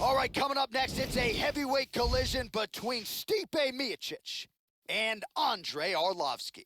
All right, coming up next, it's a heavyweight collision between Stipe Miocic and Andrei Arlovski.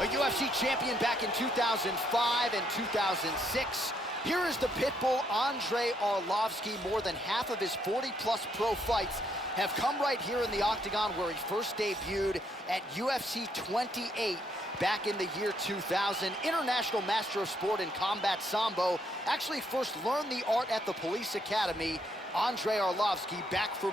A UFC champion back in 2005 and 2006. Here is the pitbull, Andrei Arlovski. More than half of his 40-plus pro fights have come right here in the octagon, where he first debuted at UFC 28 back in the year 2000. International master of sport in combat sambo. Actually first learned the art at the police academy. Andrei Arlovski back for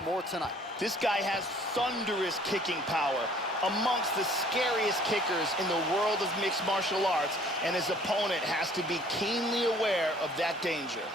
more tonight. This guy has thunderous kicking power, amongst the scariest kickers in the world of mixed martial arts, and his opponent has to be keenly aware of that danger.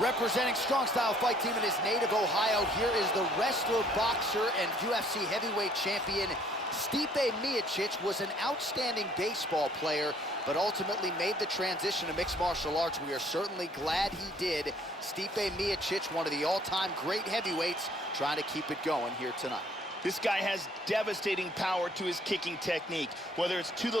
Representing Strong Style Fight Team in his native Ohio, here is the wrestler, boxer, and UFC heavyweight champion. Stipe Miocic was an outstanding baseball player, but ultimately made the transition to mixed martial arts. We are certainly glad he did. Stipe Miocic, one of the all-time great heavyweights, trying to keep it going here tonight. This guy has devastating power to his kicking technique. Whether it's to the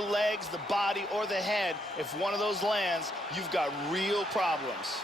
legs, the body, or the head, if one of those lands, you've got real problems.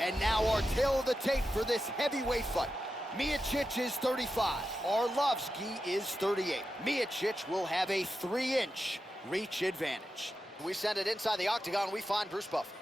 And now our tail of the tape for this heavyweight fight. Miocic is 35, Arlovski is 38. Miocic will have a 3-inch reach advantage. We send it inside the octagon, we find Bruce Buffer.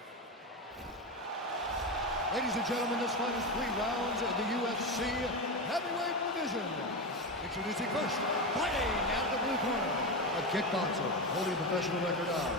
Ladies and gentlemen, this fight is 3 rounds in the UFC heavyweight division. Introducing first, fighting out of the blue corner, a kickboxer holding a professional record of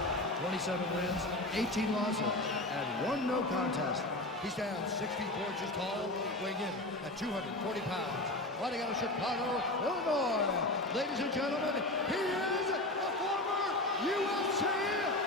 27 wins, 18 losses, and 1 no contest. He stands 6 feet 4 inches tall, weighing in at 240 pounds. Fighting out of Chicago, Illinois. Ladies and gentlemen, he is the former UFC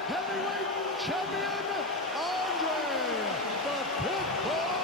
heavyweight champion, Andrei the Pitbull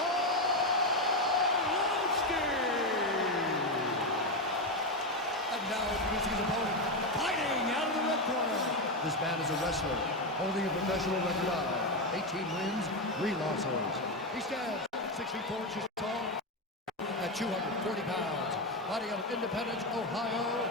Arlovski. And now introducing his opponent, fighting out of the red corner. This man is a wrestler, holding a professional record of 18 wins, 3 losses. He stands 6 feet 4 inches tall at 240 pounds. Fighting out of Independence, Ohio,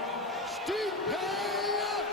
Stipe Miocic.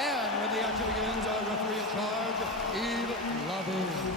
And when the action begins, our referee in charge, Yves Lavigne.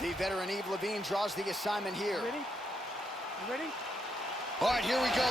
The veteran Yves Lavigne draws the assignment here. Ready? You ready? All right, here we go.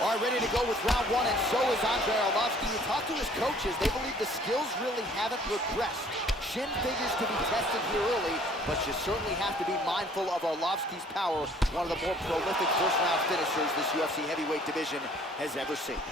All right, ready to go with round 1, and so is Andrei Arlovski. You talk to his coaches, they believe the skills really haven't regressed. Shin figures to be tested here early, but you certainly have to be mindful of Arlovski's power, one of the more prolific first-round finishers this UFC heavyweight division has ever seen.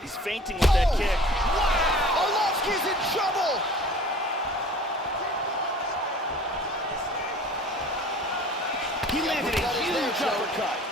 He's feinting with that kick. Wow! Arlovski's in trouble! He landed a huge uppercut.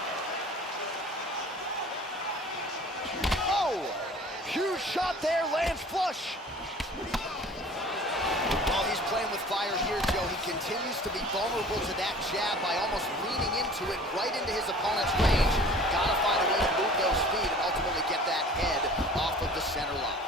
Huge shot there, lands flush. Well, he's playing with fire here, Joe. He continues to be vulnerable to that jab by almost leaning into it right into his opponent's range. Gotta find a way to move those feet and ultimately get that head off of the center line.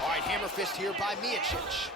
All right, hammer fist here by Miocic.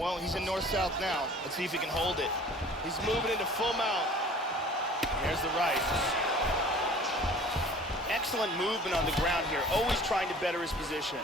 Well, he's in north-south now. Let's see if he can hold it. He's moving into full mount. There's the right. Excellent movement on the ground here, always trying to better his position.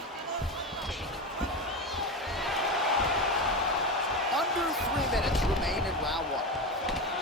Under 3 minutes remain in round 1.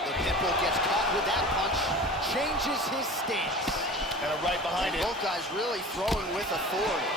The pitbull gets caught with that punch, changes his stance. And a right behind it. Both guys really throwing with authority.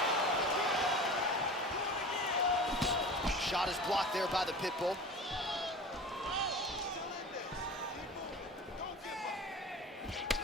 Shot is blocked there by the pitbull.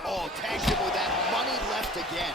Oh, tags him with that money left again.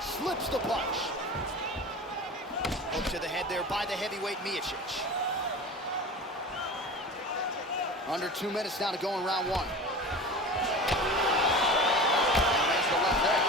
Slips the punch. Hooked to the head there by the heavyweight Miocic. Under 2 minutes now to go in round one. And there's the left there.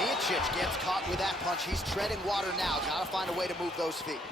Miocic gets caught with that punch. He's treading water now. Gotta find a way to move those feet.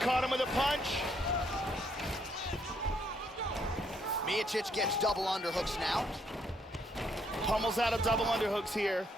Caught him with a punch. Miocic gets double underhooks now. Pummels out of double underhooks here.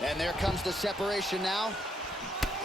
And there comes the separation now.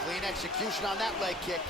Clean execution on that leg kick.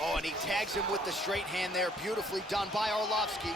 Oh, and he tags him with the straight hand there. Beautifully done by Arlovski.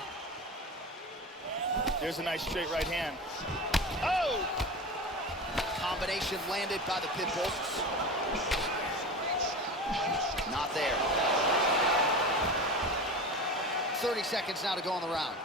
There's a nice straight right hand. Oh! Combination landed by the Pitbull. Not there. 30 seconds now to go in the round.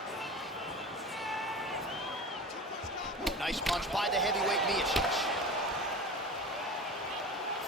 Nice punch by the heavyweight Miocic.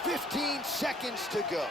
15 seconds to go.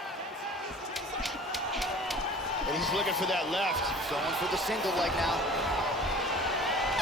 And he's looking for that left. Going for the single leg now.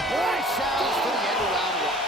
Horn sounds for the end of round one.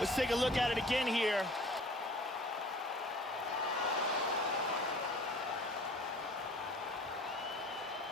Let's take a look at it again here.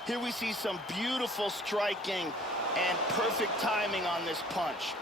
Here we see some beautiful striking and perfect timing on this punch.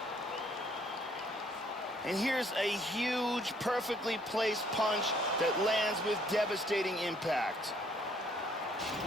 And here's a huge, perfectly placed punch that lands with devastating impact.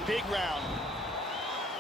Big round.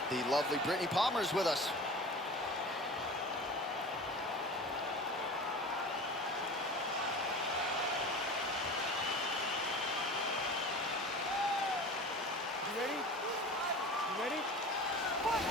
The lovely Brittany Palmer is with us.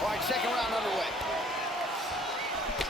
All right, second round underway.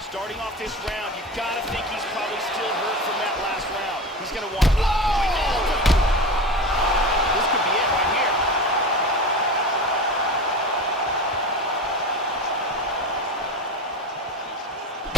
Starting off this round, you gotta think he's probably still hurt from that last round. He's gonna want to... Oh! This could be it right here.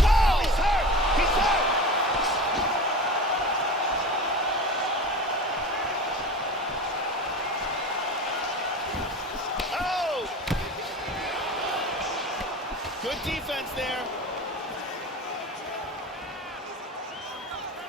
Oh, he's hurt! He's hurt! Oh! Good defense there.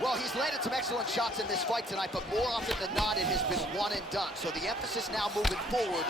Well, he's landed some excellent shots in this fight tonight, but more often than not, it has been one and done. So the emphasis now moving forward,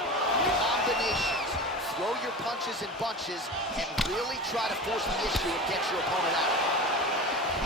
combinations. Throw your punches in bunches and really try to force the issue and get your opponent out.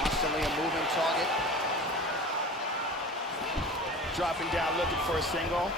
Constantly a moving target. Dropping down, looking for a single.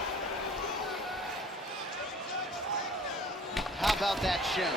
How about that shin?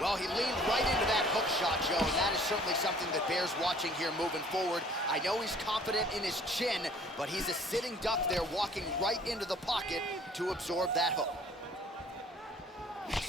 Well, he leaned right into that hook shot, Joe, and that is certainly something that bears watching here moving forward. I know he's confident in his chin, but he's a sitting duck there, walking right into the pocket to absorb that hook.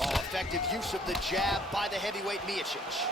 Oh, effective use of the jab by the heavyweight Miocic.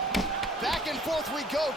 Back and forth we go.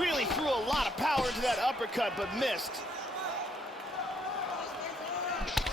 Really threw a lot of power into that uppercut, but missed.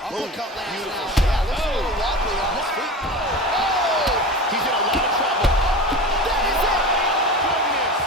Uppercut lands now. Shot. Yeah, looks a little wobbly on his feet. Oh! He's in a lot of trouble. That is it! Goodness!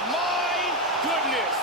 Oh my goodness!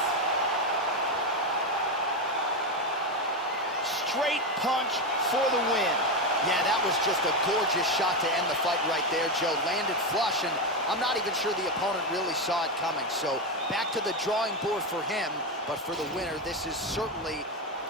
Straight punch for the win. Yeah, that was just a gorgeous shot to end the fight right there, Joe. Landed flush, and I'm not even sure the opponent really saw it coming. So back to the drawing board for him, but for the winner, this is certainly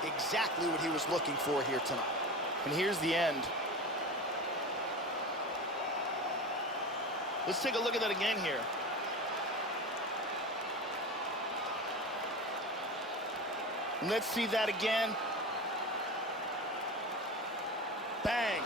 exactly what he was looking for here tonight. And here's the end. Let's take a look at that again here. And let's see that again. Bang.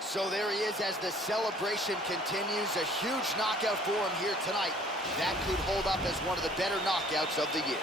So there he is as the celebration continues. A huge knockout for him here tonight. That could hold up as one of the better knockouts of the year.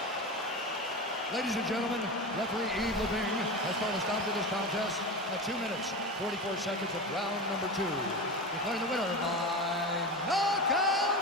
Ladies and gentlemen, referee Yves Levine has called a stop to this contest at 2 minutes, 44 seconds of round number 2. Declaring the winner by knockout,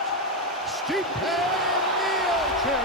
Stipe Miocic.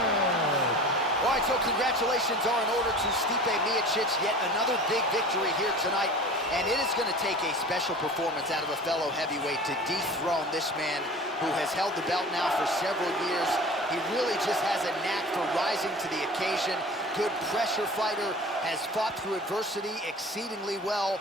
Well, All right, so congratulations are in order to Stipe Miocic. Yet another big victory here tonight. And it is going to take a special performance out of a fellow heavyweight to dethrone this man who has held the belt now for several years. He really just has a knack for rising to the occasion. Good pressure fighter, has fought through adversity exceedingly well.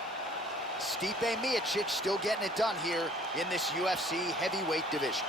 Stipe Miocic still getting it done here in this UFC heavyweight division.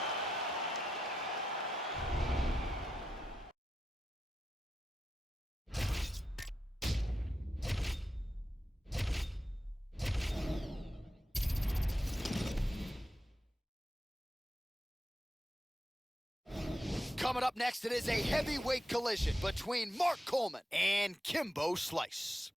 Coming up next, it is a heavyweight collision between Mark Coleman and Kimbo Slice.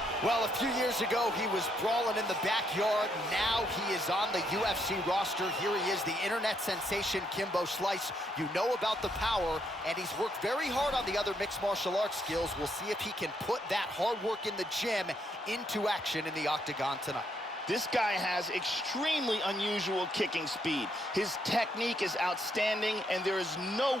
Well, a few years ago, he was brawling in the backyard. Now he is on the UFC roster. Here he is, the internet sensation, Kimbo Slice. You know about the power, and he's worked very hard on the other mixed martial arts skills. We'll see if he can put that hard work in the gym into action in the octagon tonight. This guy has extremely unusual kicking speed. His technique is outstanding, and there is no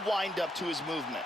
wind-up to his movement.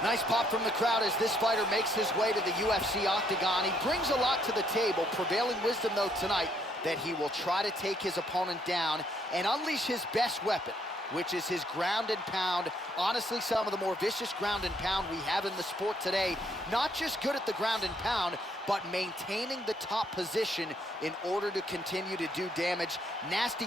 Nice pop from the crowd as this fighter makes his way to the UFC octagon. He brings a lot to the table. Prevailing wisdom, though, tonight, that he will try to take his opponent down and unleash his best weapon, which is his ground and pound. Honestly, some of the more vicious ground and pound we have in the sport today. Not just good at the ground and pound, but maintaining the top position in order to continue to do damage. Nasty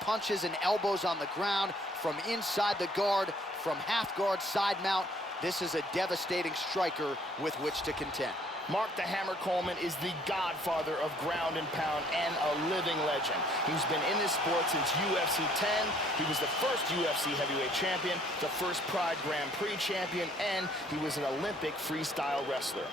punches and elbows on the ground, from inside the guard, from half guard, side mount. This is a devastating striker with which to contend. Mark the Hammer Coleman is the godfather of ground and pound and a living legend. He's been in this sport since UFC 10. He was the first UFC heavyweight champion, the first Pride Grand Prix champion, and he was an Olympic freestyle wrestler.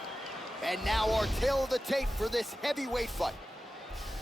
And now our tale of the tape for this heavyweight fight.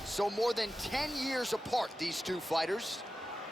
So more than 10 years apart, these two fighters,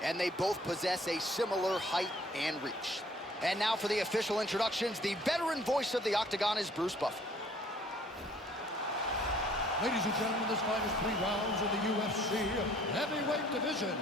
and they both possess a similar height and reach. And now for the official introductions, the veteran voice of the octagon is Bruce Buffer. Ladies and gentlemen, this fight is 3 rounds in the UFC heavyweight division.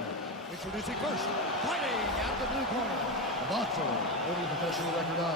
Introducing first, fighting out of the blue corner, a boxer, holding a professional record of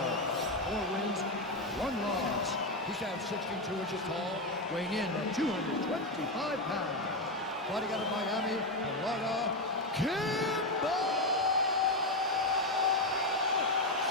4 wins, 1 loss. He stands 62 inches tall, weighing in at 225 pounds. Fighting out of Miami, Florida, Kimbo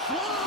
Slice!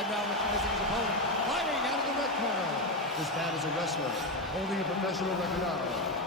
And now recognizing his opponent, fighting out of the red corner. This man is a wrestler, holding a professional record of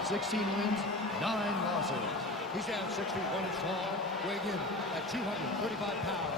16 wins, 9 losses. He stands 61 inches tall, weighing in at 235 pounds.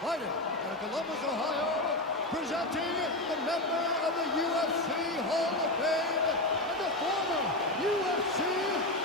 Fighting out of Columbus, Ohio, presenting the member of the UFC Hall of Fame and the former UFC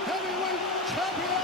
heavyweight champion,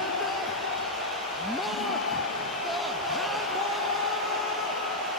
Mark the Hammer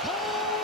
Coleman!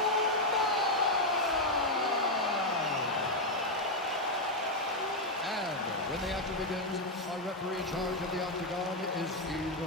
And when the action begins, our referee in charge of the octagon is Steve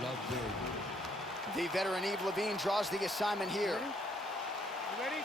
Ludwig. The veteran Yves Levine draws the assignment here. You ready?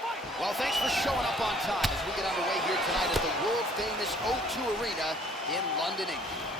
Fight! Well, thanks for showing up on time as we get underway here tonight at the world-famous O2 Arena in London, England.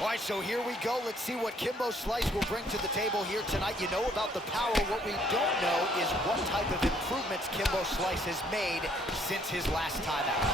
All right, so here we go. Let's see what Kimbo Slice will bring to the table here tonight. You know about the power. What we don't know is what type of improvements Kimbo Slice has made since his last time out.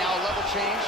Now a level change.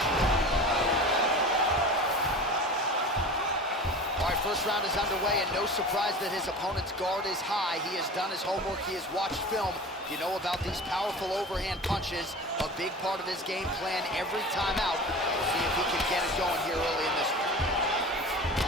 All right, first round is underway, and no surprise that his opponent's guard is high. He has done his homework. He has watched film. You know about these powerful overhand punches, a big part of his game plan every time out. We'll see if he can get it going here early in this one.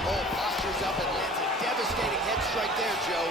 Oh, postures up and lands a devastating head strike there, Joe.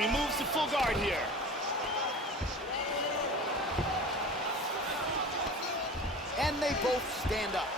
He moves to full guard here. And they both stand up.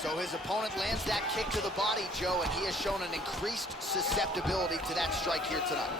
So his opponent lands that kick to the body, Joe, and he has shown an increased susceptibility to that strike here tonight.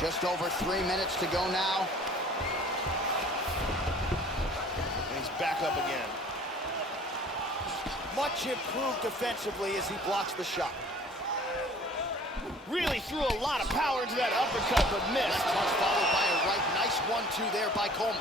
Just over 3 minutes to go now. And he's back up again. Much improved defensively as he blocks the shot. Really threw a lot of power into that uppercut, but missed. Left punch followed by a right. Nice 1-2 there by Coleman.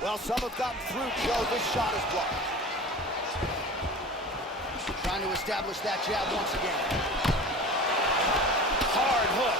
Well, some have gotten through, Joe. This shot is blocked. Trying to establish that jab once again. Hard hook.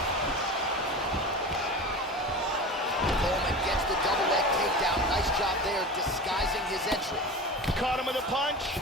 Coleman gets the double leg takedown. Nice job there, disguising his entry. Caught him with a punch.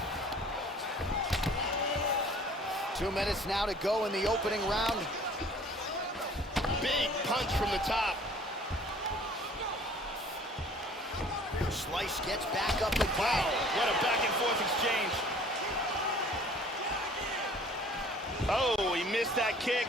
2 minutes now to go in the opening round. Big punch from the top. Slice gets back up again. Wow, what a back and forth exchange. Oh, he missed that kick.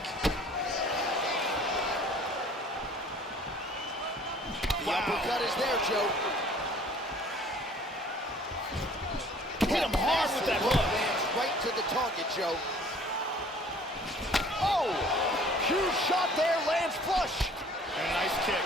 The uppercut is there, Joe. Hit him hard with that hook. Lands right to the target, Joe. Oh! Huge shot there, lands flush. And a nice kick.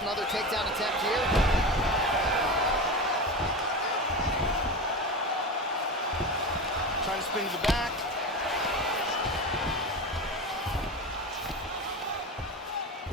Another takedown attempt here. Trying to spin to the back.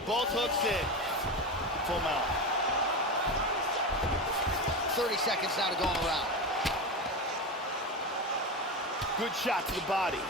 Both hooks in. Full mount. 30 seconds now to go in the round. Good shot to the body.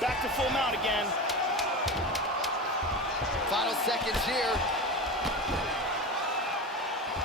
Back to full mount again. Final seconds here.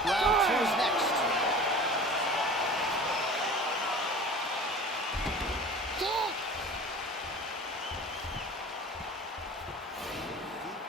Round 2 is next. Deep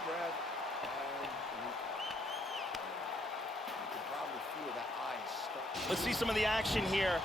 breath, and you can probably feel that eye stuck. Let's see some of the action here.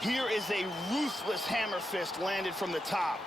Here is a ruthless hammer fist landed from the top.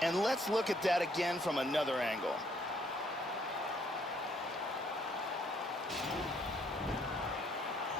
And let's look at that again from another angle.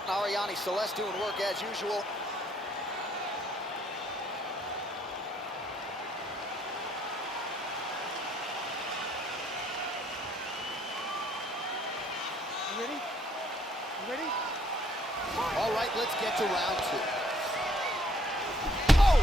Ariane Celeste doing work as usual. You ready? You ready? All right, let's get to round 2. Oh!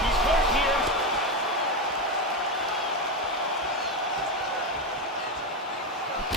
He's hurt here.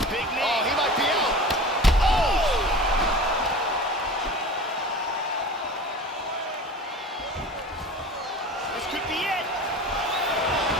Big knee. Oh, he might be out. Oh! This could be it.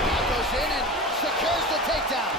That goes in and secures the takedown.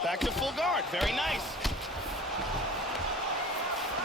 Back to full guard. Very nice.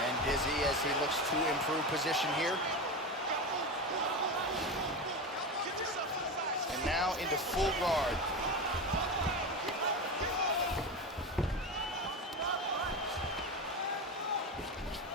And Dizzy as he looks to improve position here. And now into full guard.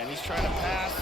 And he's trying to pass.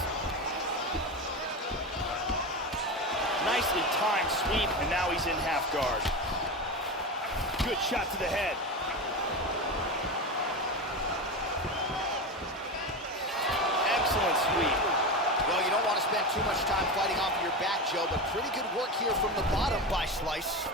Nicely timed sweep, and now he's in half guard. Good shot to the head. Excellent sweep. Well, you don't want to spend too much time fighting off of your back, Joe, but pretty good work here from the bottom by Slice.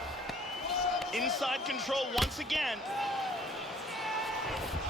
Inside control once again.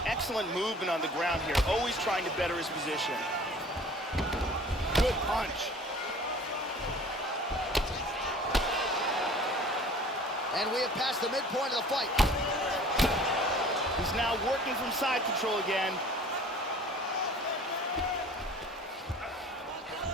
Excellent movement on the ground here, always trying to better his position. Good punch. And we have passed the midpoint of the fight. He's now working from side control again.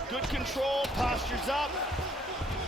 Good control, postures up,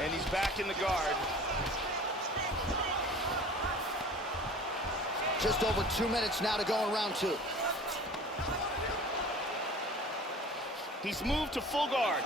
and he's back in the guard. Just over 2 minutes now to go in round 2. He's moved to full guard.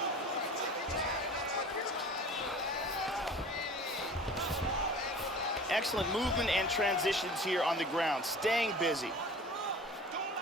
Excellent movement and transitions here on the ground, staying busy.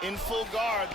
In full guard.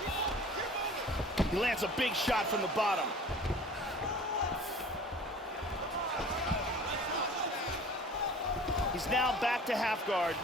He lands a big shot from the bottom. He's now back to half guard.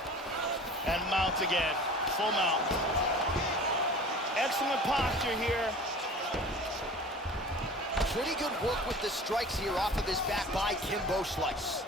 And mount again. Full mount. Excellent posture here. Pretty good work with the strikes here off of his back by Kimbo Slice.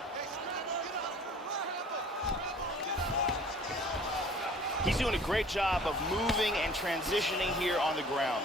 He's doing a great job of moving and transitioning here on the ground.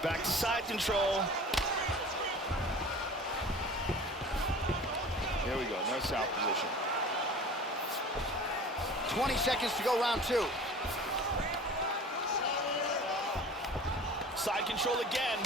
Back to side control. There we go, north-south position. 20 seconds to go, round two. Side control again.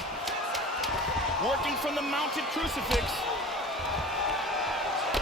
Working from the mounted crucifix.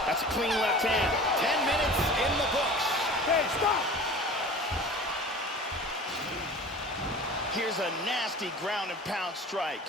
That's a clean left hand. 10 minutes in the books. Hey, stop! Here's a nasty ground and pound strike.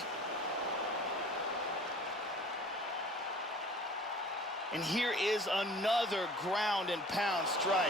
And here is another ground and pound strike.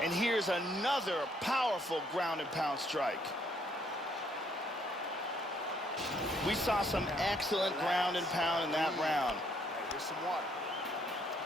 And here's another powerful ground and pound strike. We saw some excellent ground and pound in that round. Hey, here's some water.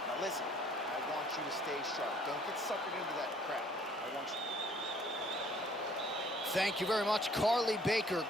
Now listen, I want you to stay sharp. Don't get suckered into that crap. I want you. Thank you very much, Carly Baker.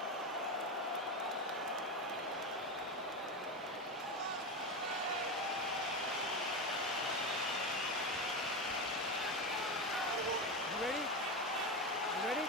You ready? You ready?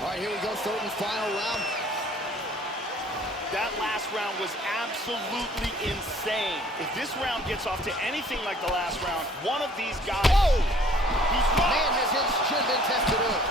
All right, here we go, third and final round. That last round was absolutely insane. If this round gets off to anything like the last round, one of these guys... Oh! He's Man rocked. has his chin been tested early.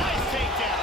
Nice takedown.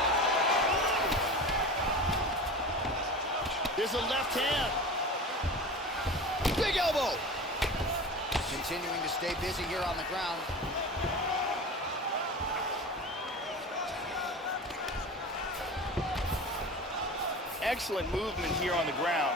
There's a left hand. Big elbow. Continuing to stay busy here on the ground. Excellent movement here on the ground.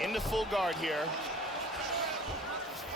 Into full guard here.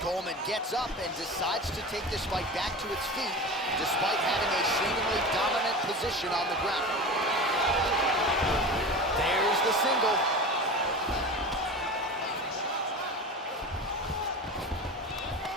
Coleman gets up and decides to take this fight back to its feet, despite having a seemingly dominant position on the ground. There's the single.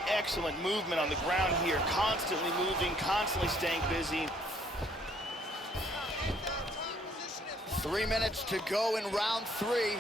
Excellent movement on the ground here. Constantly moving, constantly staying busy. 3 minutes to go in round three.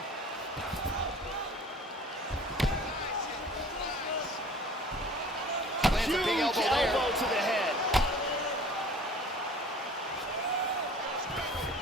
Lands a big elbow Huge there. elbow to the head.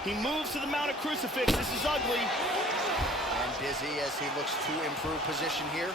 He moves to the mounted crucifix. This is ugly. And busy as he looks to improve position here.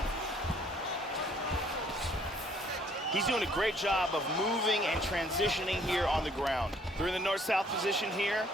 He's doing a great job of moving and transitioning here on the ground. They're in the north-south position here.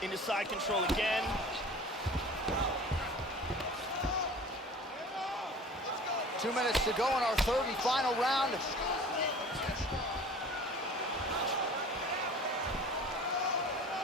Into side control again. Two minutes to go in our third and final round.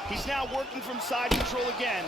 He's now working from side control again.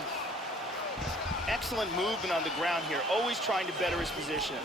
Excellent movement on the ground here, always trying to better his position.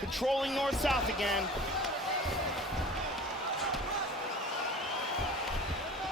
Controlling north-south again.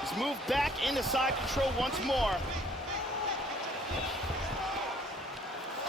He's moved back into side control once more.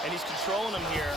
And he's controlling him here.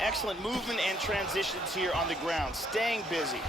Excellent movement and transitions here on the ground, staying busy.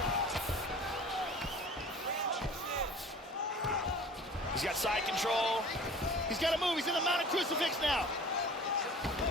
He's got side control. He's got to move. He's in the mounted crucifix now.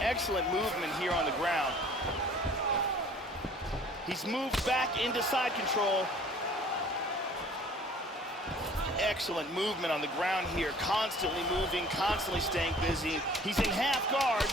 Excellent movement here on the ground. He's moved back into side control. Excellent movement on the ground here. Constantly moving, constantly staying busy. He's in half guard.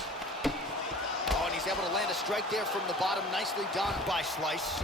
Oh, and he's able to land a strike there from the bottom. Nicely done by Slice.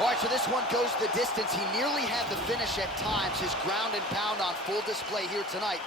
All right, so this one goes the distance. He nearly had the finish at times. His ground and pound on full display here tonight.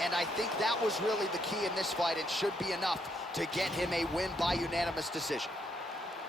And I think that was really the key in this fight and should be enough to get him a win by unanimous decision.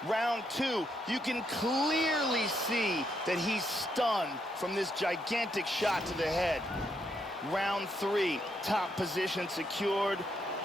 Round two, you can clearly see that he's stunned from this gigantic shot to the head. Round three, top position secured.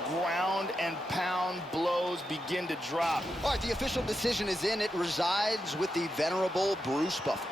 Ground and pound blows begin to drop. All right, the official decision is in. It resides with the venerable Bruce Buffer.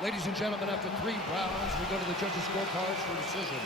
Ladies and gentlemen, after 3 rounds, we go to the judges' scorecards for decision.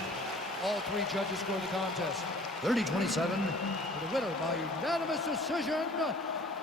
All 3 judges score the contest 30-27 for the winner by unanimous decision,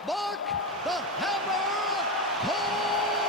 Mark the Hammer Coleman!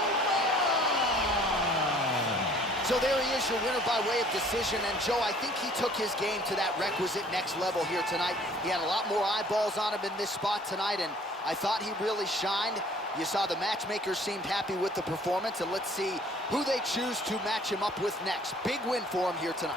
So there he is, your winner by way of decision. And Joe, I think he took his game to that requisite next level here tonight. He had a lot more eyeballs on him in this spot tonight, and I thought he really shined. You saw the matchmakers seemed happy with the performance, and let's see who they choose to match him up with next. Big win for him here tonight.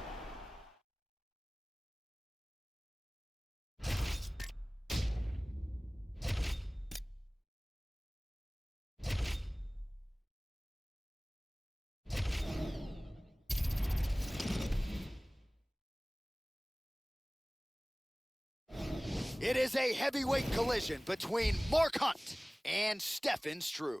It is a heavyweight collision between Mark Hunt and Stefan Struve.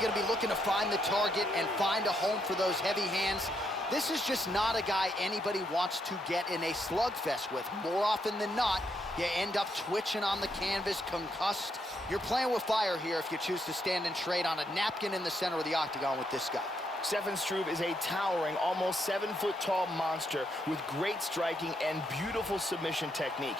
Going to be looking to find the target and find a home for those heavy hands. This is just not a guy anybody wants to get in a slugfest with. More often than not, you end up twitching on the canvas, concussed. You're playing with fire here if you choose to stand and trade on a napkin in the center of the octagon with this guy. Stefan Struve is a towering, almost 7-foot-tall monster with great striking and beautiful submission technique.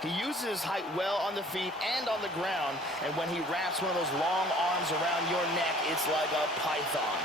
He uses his height well on the feet and on the ground, and when he wraps one of those long arms around your neck, it's like a python.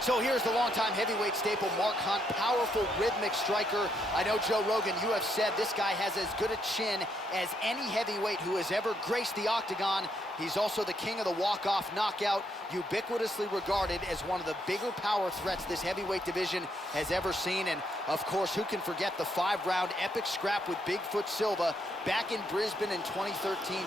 So here's the longtime heavyweight staple, Mark Hunt, powerful rhythmic striker. I know, Joe Rogan, you have said this guy has as good a chin as any heavyweight who has ever graced the octagon. He's also the king of the walk-off knockout, ubiquitously regarded as one of the bigger power threats this heavyweight division has ever seen. And, of course, who can forget the 5-round epic scrap with Bigfoot Silva back in Brisbane in 2013,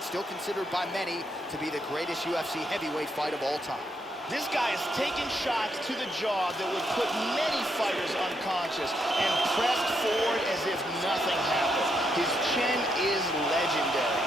still considered by many to be the greatest UFC heavyweight fight of all time. This guy is taking shots to the jaw that would put many fighters unconscious and pressed forward as if nothing happened. His chin is legendary.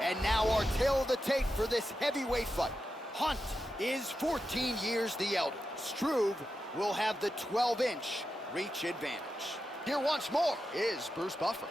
And now our tale of the tape for this heavyweight fight. Hunt is 14 years the elder. Struve will have the 12-inch reach advantage. Here once more is Bruce Buffer.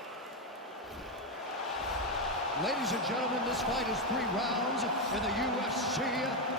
Ladies and gentlemen, this fight is 3 rounds in the UFC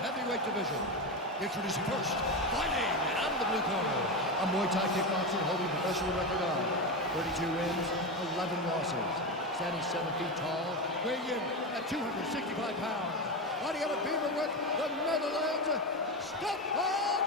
heavyweight division. Introducing first, fighting out of the blue corner, a Muay Thai kickboxer holding a professional record of 32 wins, 11 losses. Standing 7 feet tall, weighing in at 265 pounds. Fighting out of Beaverwick, the Netherlands, Stefan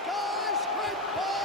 Skyscraper!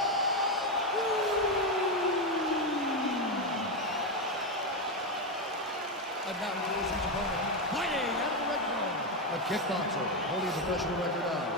And now introducing his opponent, fighting out of the red corner, a kickboxer holding a professional record of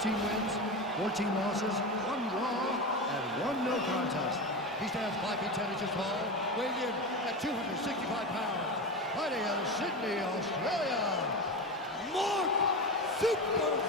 13 wins, 14 losses, 1 draw, and 1 no contest. He stands 5 feet 10 inches tall, weighing in at 265 pounds. Fighting out of Sydney, Australia, Mark Super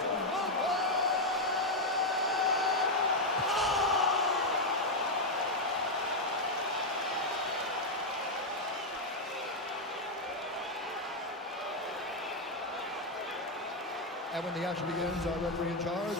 And when the action begins, our referee in charge,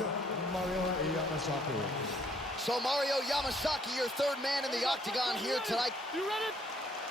Mario Yamasaki. So Mario Yamasaki, your third man in the octagon here tonight. You ready?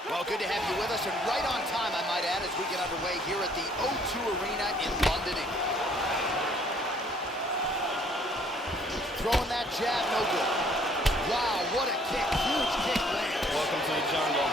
Well, good to have you with us, and right on time, I might add, as we get underway here at the O2 Arena in London, England. Throwing that jab, no good. Wow, what a kick, huge kick lands. Welcome to the jungle.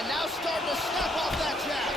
And now starting to snap off that jab.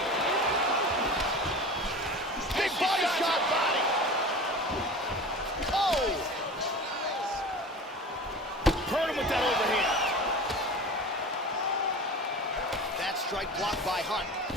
Hunt.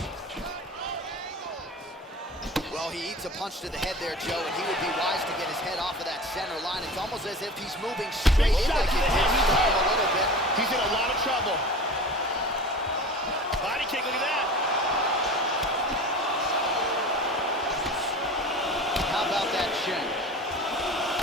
Well, he eats a punch to the head there, Joe, and he would be wise to get his head off of that center line. It's almost as if he's moving straight in, like he did start a little bit. He's in a lot of trouble. Body kick, look at that. How about that shin?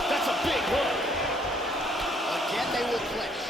That's a big hook. Again, they will clinch.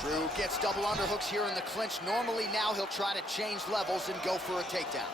Drew gets double underhooks here in the clinch. Normally now he'll try to change levels and go for a takedown.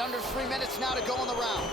Under 3 minutes now to go in the round.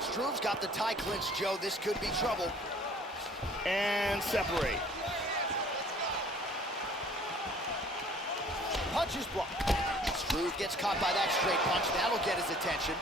Struve's got the tie clinch, Joe. This could be trouble. And separate. Punch is blocked. Struve gets caught by that straight punch. That'll get his attention.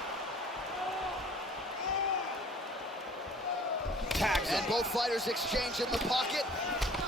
Tags him. And both fighters exchange in the pocket.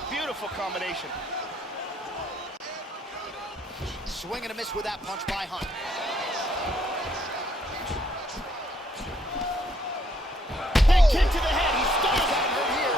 Beautiful combination. Swing and a miss with that punch by Hunt. Big kick to the head. He's stunned. He's got hurt here.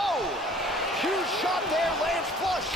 Oh! Huge shot there. Lands flush.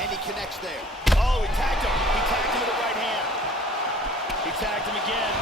And he connects there. Oh, he tagged him. He tagged him with the right hand. He tagged him again.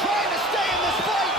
Trying to stay in this fight.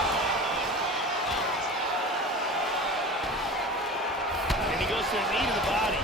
And he goes to the knee to the body.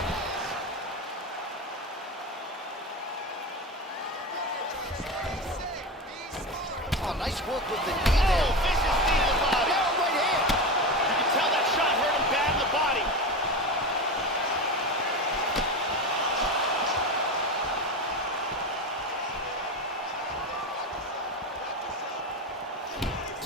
Oh, nice work with the knee there. Oh, vicious knee to the body. Down right hand. You can tell that shot hurt him bad in the body.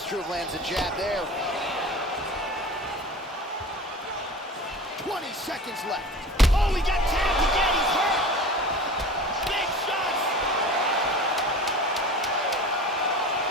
Struve lands a jab there. 20 seconds left. Oh, he got tagged again. He's hurt. Big shots.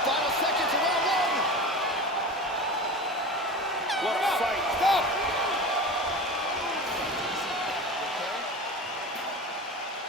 Final seconds of round one. What a fight. Stop. Okay?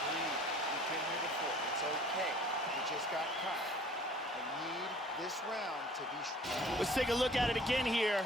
Breathe. You've been here before. It's okay. You just got caught. I need this round to be... Let's take a look at it again here.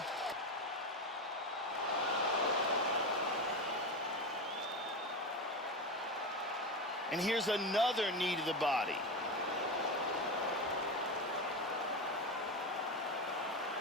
And here's another knee to the body.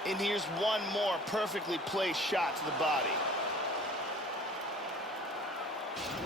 And here's one more perfectly placed shot to the body.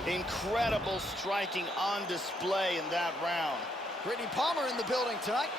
Incredible striking on display in that round. Brittany Palmer in the building tonight.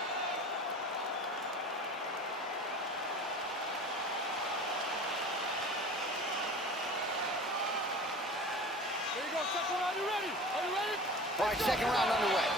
Here you go, second round, you ready? Are you ready? All right, second round underway.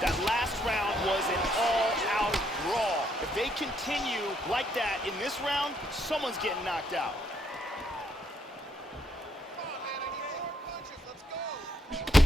That last round was an all-out brawl. If they continue like that in this round, someone's getting knocked out.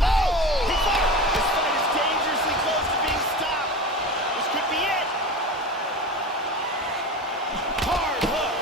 Oh! This fight is dangerously close to being stopped. This could be it. Hard hook.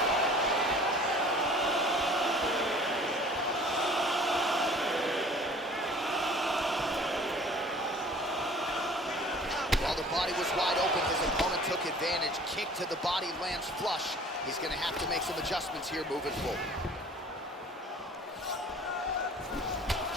While the body was wide open, his opponent took advantage. Kick to the body lands flush. He's going to have to make some adjustments here moving forward.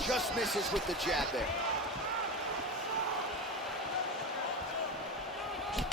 Just misses with the jab there.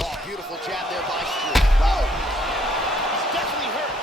Oh, beautiful jab there by Struve. Wow. He's definitely hurt.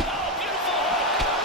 Oh, beautiful hook.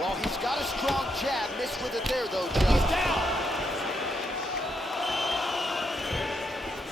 Well, he's got a strong jab. Missed with it there, though, Joe. He's down.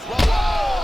Whoa!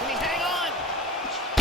Can he hang on?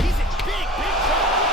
He's in big trouble.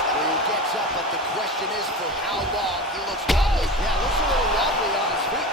Struve gets up, but the question is for how long. He looks wobbly. Yeah, looks a little wobbly on his feet.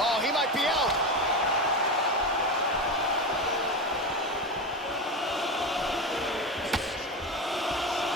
Oh, he might be out.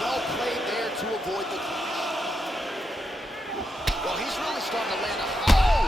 Well played there to avoid the clinch. Well, he's really starting to land a... Oh!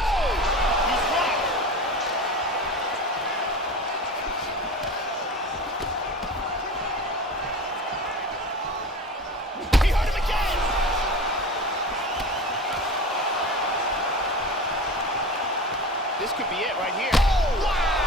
This could be it right here. Oh, Wow!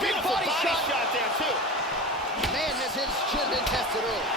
big Beautiful body shot. there, too. Man, has his chin been tested early.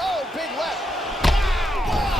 Oh, big left. Wow!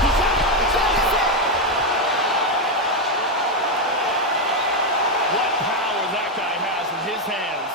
He's out. It's out. What power that guy has in his hands.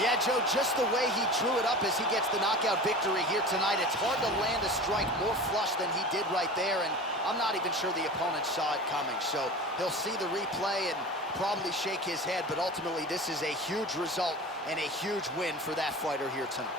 Yeah, Joe, just the way he drew it up as he gets the knockout victory here tonight, it's hard to land a strike more flush than he did right there, and I'm not even sure the opponent saw it coming. So he'll see the replay and probably shake his head, but ultimately this is a huge result and a huge win for that fighter here tonight.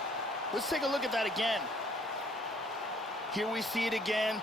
Let's take a look at that again. Here we see it again.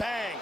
Bang.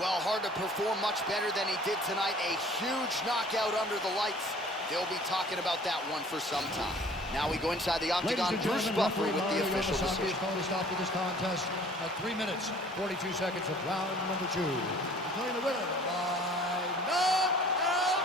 Well, hard to perform much better than he did tonight. A huge knockout under the lights. They'll be talking about that one for some time. Now we go inside the octagon. Bruce Buffer with the official decision. Stop to this contest at 3 minutes, 42 seconds of round number 2. Declaring the winner by knockout,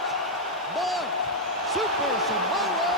Mark Super Samoa.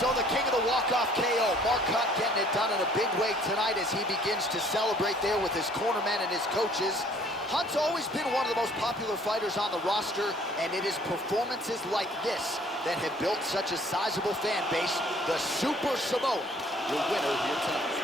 So the king of the walk-off KO, Mark Hunt, getting it done in a big way tonight as he begins to celebrate there with his cornermen and his coaches. Hunt's always been one of the most popular fighters on the roster, and it is performances like this that have built such a sizable fan base. The Super Samoa, your winner here tonight.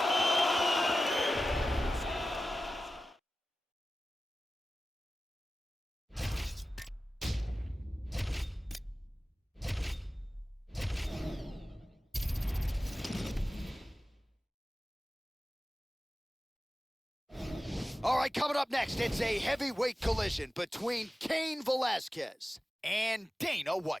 All right, coming up next, it's a heavyweight collision between Cain Velasquez and Dana White.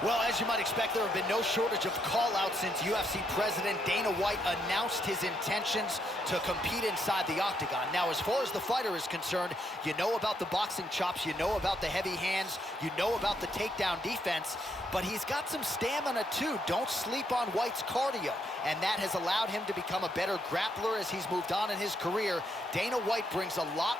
Well, as you might expect, there have been no shortage of call-outs since UFC President Dana White announced his intentions to compete inside the octagon. Now, as far as the fighter is concerned, you know about the boxing chops, you know about the heavy hands, you know about the takedown defense, but he's got some stamina too. Don't sleep on White's cardio, and that has allowed him to become a better grappler as he's moved on in his career. Dana White brings a lot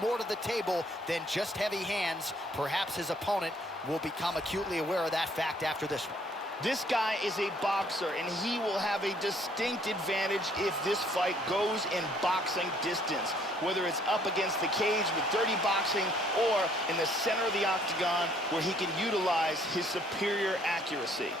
more to the table than just heavy hands. Perhaps his opponent will become acutely aware of that fact after this one. This guy is a boxer, and he will have a distinct advantage if this fight goes in boxing distance, whether it's up against the cage with dirty boxing or in the center of the octagon where he can utilize his superior accuracy.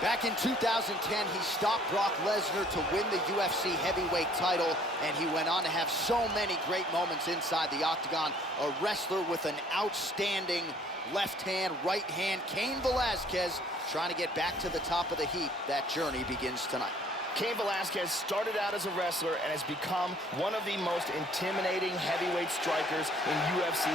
Back in 2010, he stopped Brock Lesnar to win the UFC heavyweight title, and he went on to have so many great moments inside the octagon. A wrestler with an outstanding left hand, right hand. Cain Velasquez trying to get back to the top of the heap. That journey begins tonight. Cain Velasquez started out as a wrestler and has become one of the most intimidating heavyweight strikers in UFC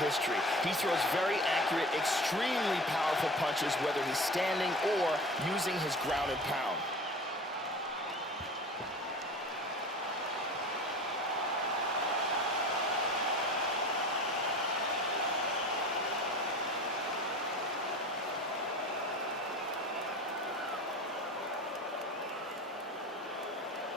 history. He throws very accurate, extremely powerful punches, whether he's standing or using his ground and pound.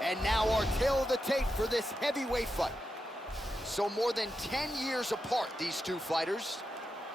And now our tail of the tape for this heavyweight fight. So more than 10 years apart, these two fighters,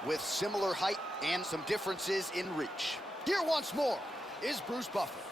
with similar height and some differences in reach. Here once more is Bruce Buffer.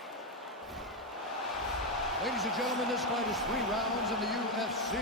Ladies and gentlemen, this fight is 3 rounds in the UFC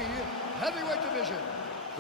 heavyweight division.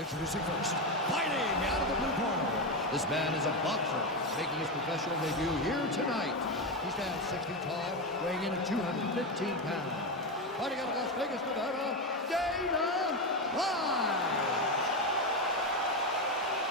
Introducing first, fighting out of the blue corner. This man is a boxer, making his professional debut here tonight. He stands 6 feet tall, weighing in at 215 pounds. Fighting out of Las Vegas, Nevada, Dana White.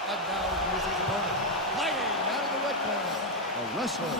And now introducing his opponent, fighting out of the red corner. A wrestler,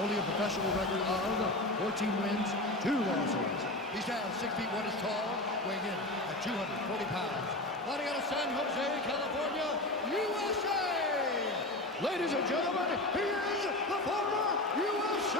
holding a professional record of 14 wins, 2 losses. He stands 6 feet 1 inches tall, weighing in at 240 pounds. Fighting out of San Jose, California, USA. Ladies and gentlemen, he is the former UFC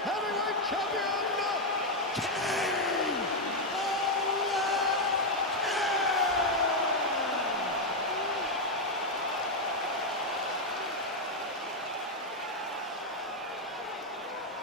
heavyweight champion, Cain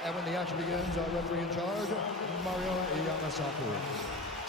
And when the action begins, our referee in charge, Mario Yamasaki.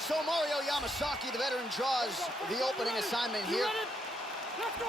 So Mario Yamasaki, the veteran, draws the opening assignment here.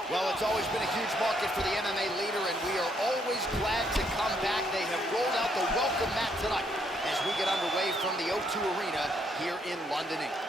Well, it's always been a huge market for the MMA leader, and we are always glad to come back. They have rolled out the welcome mat tonight as we get underway from the O2 Arena here in London, England.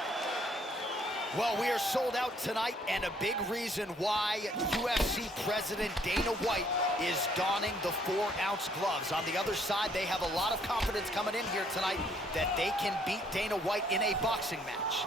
Well, we are sold out tonight, and a big reason why UFC President Dana White is donning the 4-ounce gloves. On the other side, they have a lot of confidence coming in here tonight that they can beat Dana White in a boxing match.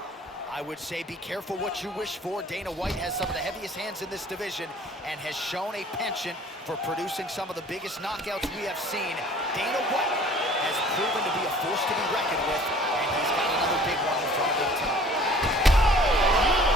I would say be careful what you wish for. Dana White has some of the heaviest hands in this division and has shown a penchant for producing some of the biggest knockouts we have seen. Dana White has proven to be a force to be reckoned with, and he's got another big one in front of him tonight.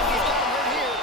He's got him hurt here.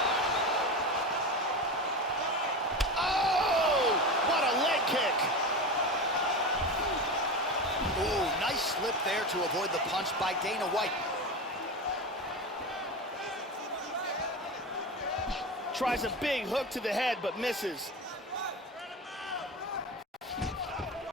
Oh, what a leg kick. Ooh, nice slip there to avoid the punch by Dana White. Tries a big hook to the head, but misses.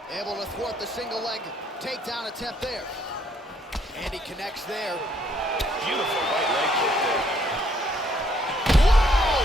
Able to thwart the single leg takedown attempt there. And he connects there. Beautiful right leg kick there. Whoa!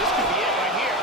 This could be it right here.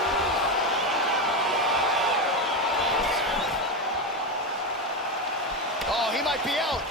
Oh, he might be out.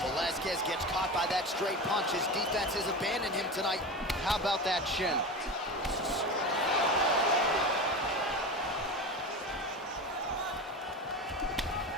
Velasquez gets caught by that straight punch. His defense has abandoned him tonight. How about that shin?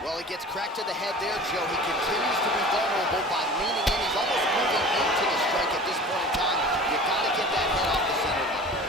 Well, he gets cracked to the head there, Joe. He continues to be vulnerable by leaning in. He's almost moving into the strike at this point in time. You got to get that head off the center line.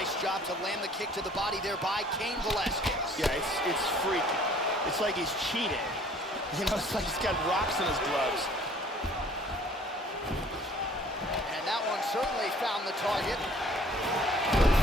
Nice job to land the kick to the body there by Cain Velasquez. Yeah, it's freaky. It's like he's cheating. You know, it's like he's got rocks in his gloves. And that one certainly found the target.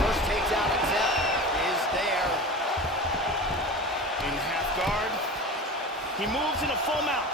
First takedown attempt is there. In half guard. He moves in a full mount.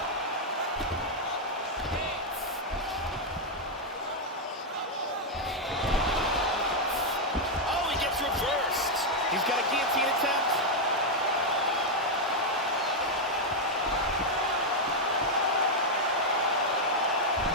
Oh, he gets reversed. He's got a guillotine attempt.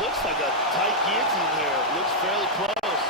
Looks like a tight guillotine here. Looks fairly close.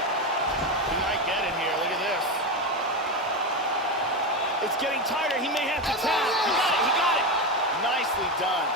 He might get it here. Look at this. It's getting tighter. He may have to tap. He got it. He got it. Nicely done.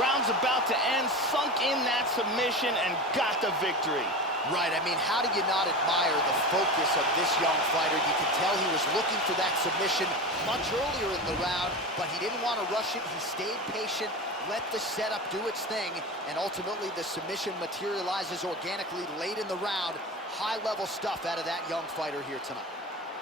Round's about to end. Sunk in that submission and got the victory. Right, I mean, how do you not admire the focus of this young fighter? You can tell he was looking for that submission much earlier in the round, but he didn't want to rush it. He stayed patient, let the setup do its thing, and ultimately the submission materializes organically late in the round. High-level stuff out of that young fighter here tonight.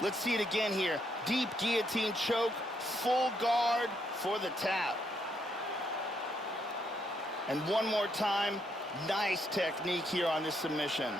Let's see it again here. Deep guillotine choke, full guard for the tap. And one more time, nice technique here on this submission.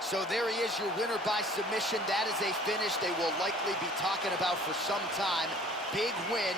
So there he is, your winner by submission. That is a finish they will likely be talking about for some time. Big win,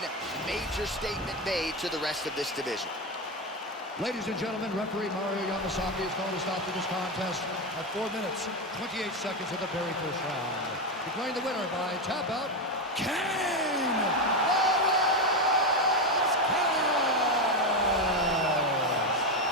major statement made to the rest of this division. Ladies and gentlemen, referee Mario Yamasaki is going to stop this contest at 4 minutes, 28 seconds of the very first round. Declaring the winner by tap out, Cain!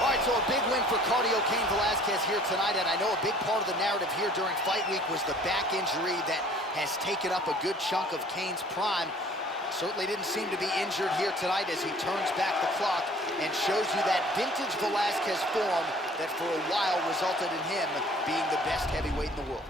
All right, so a big win for Cardio Cain Velasquez here tonight, and I know a big part of the narrative here during Fight Week was the back injury that has taken up a good chunk of Cain's prime. Certainly didn't seem to be injured here tonight as he turns back the clock and shows you that vintage Velasquez form that for a while resulted in him being the best heavyweight in the world.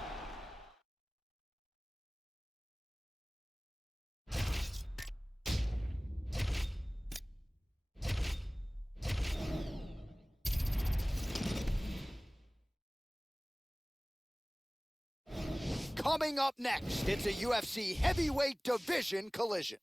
Coming up next, it's a UFC heavyweight division collision.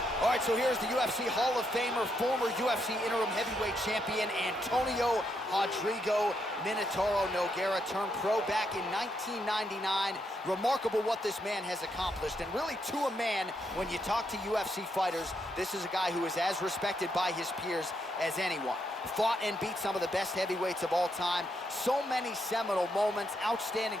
All right, so here's the UFC Hall of Famer, former UFC interim heavyweight champion, Antonio Rodrigo Minotauro Nogueira, turned pro back in 1999. Remarkable what this man has accomplished, and really to a man, when you talk to UFC fighters, this is a guy who is as respected by his peers as anyone. Fought and beat some of the best heavyweights of all time. So many seminal moments, outstanding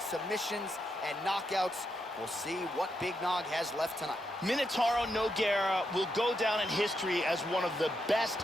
submissions and knockouts. We'll see what Big Nog has left tonight. Minotauro Nogueira will go down in history as one of the best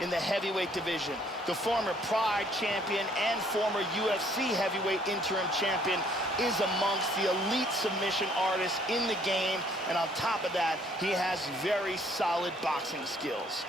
in the heavyweight division. The former Pride champion and former UFC heavyweight interim champion is amongst the elite submission artists in the game, and on top of that, he has very solid boxing skills.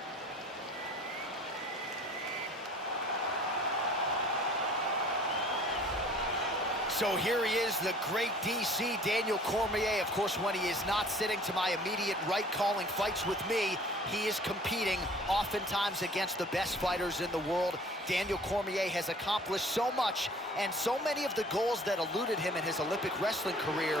So here he is, the great DC, Daniel Cormier. Of course, when he is not sitting to my immediate right calling fights with me, he is competing oftentimes against the best fighters in the world. Daniel Cormier has accomplished so much, and so many of the goals that eluded him in his Olympic wrestling career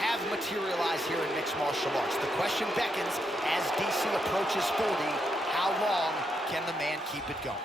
have materialized here in mixed martial arts. The question beckons as DC approaches 40, how long can the man keep it going?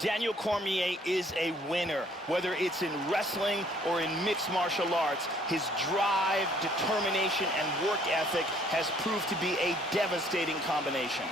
Daniel Cormier is a winner, whether it's in wrestling or in mixed martial arts. His drive, determination, and work ethic has proved to be a devastating combination.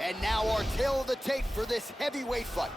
And now our tale of the tape for this heavyweight fight.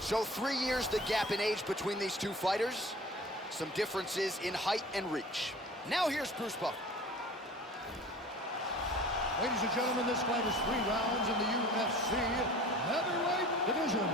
So 3 years the gap in age between these two fighters. Some differences in height and reach. Now here's Bruce Buffer. Ladies and gentlemen, this fight is 3 rounds in the UFC heavyweight division.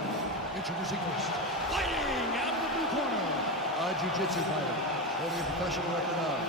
Introducing first, fighting out of the blue corner, a jiu-jitsu fighter, holding a professional record of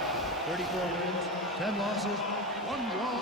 34 wins, 10 losses, 1 draw,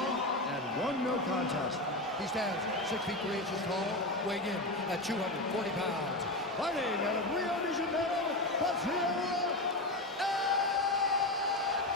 and 1 no contest. He stands 6 feet 3 inches tall, weighing in at 240 pounds. Fighting out of Rio de Janeiro, Brazil,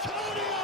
Antonio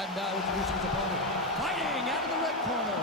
And now introducing his opponent, fighting out of the red corner,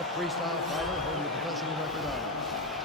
a freestyle fighter holding a professional record of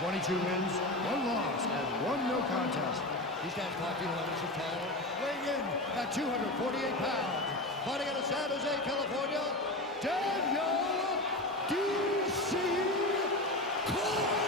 22 wins, 1 loss, and 1 no contest. He stands 5 feet 11 inches tall, weighing in at 248 pounds. Fighting out of San Jose, California, Daniel D.C. Cormier!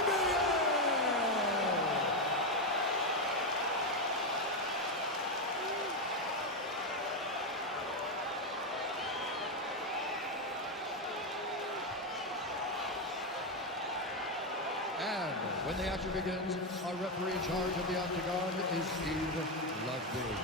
And when the action begins, our referee in charge of the octagon is Eve Ludwig.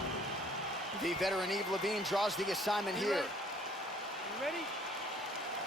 The veteran Eve Levine draws the assignment here. You ready?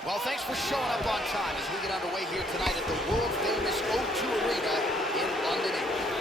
Well, thanks for showing up on time as we get underway here tonight at the world-famous O2 Arena in London, England.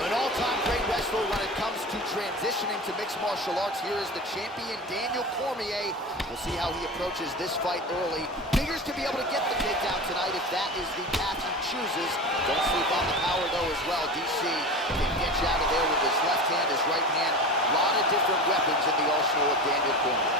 An all-time great wrestler when it comes to transitioning to mixed martial arts. Here is the champion, Daniel Cormier. We'll see how he approaches this fight early. Figures to be able to get the takedown tonight if that is the path he chooses. Don't sleep on the power, though, as well. DC can get you out of there with his left hand, his right hand. A lot of different weapons in the arsenal of Daniel Cormier.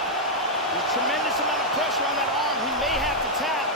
There's a tremendous amount of pressure on that arm. He may have to tap.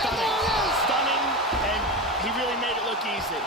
Stunning, stunning, and he really made it look easy.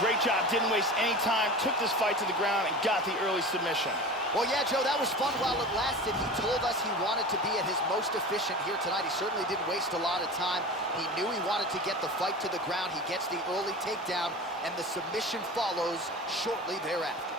Great job, didn't waste any time, took this fight to the ground and got the early submission. Well, yeah, Joe, that was fun while it lasted. He told us he wanted to be at his most efficient here tonight. He certainly didn't waste a lot of time. He knew he wanted to get the fight to the ground. He gets the early takedown, and the submission follows shortly thereafter.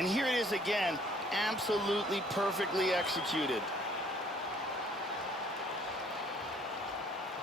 And here it is again, absolutely perfectly executed.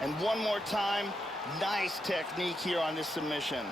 And one more time, nice technique here on this submission.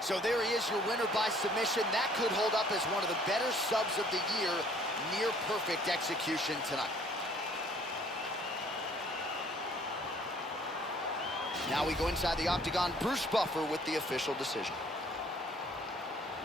So there he is, your winner by submission. That could hold up as one of the better subs of the year. Near perfect execution tonight. Now we go inside the octagon. Bruce Buffer with the official decision.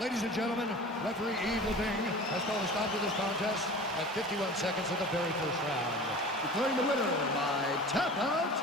Ladies and gentlemen, referee Eve Levine has called a stop to this contest at 51 seconds of the very first round. Declaring the winner by tap out,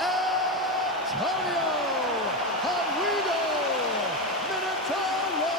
Antonio Howito Minotauro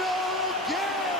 Nogueira.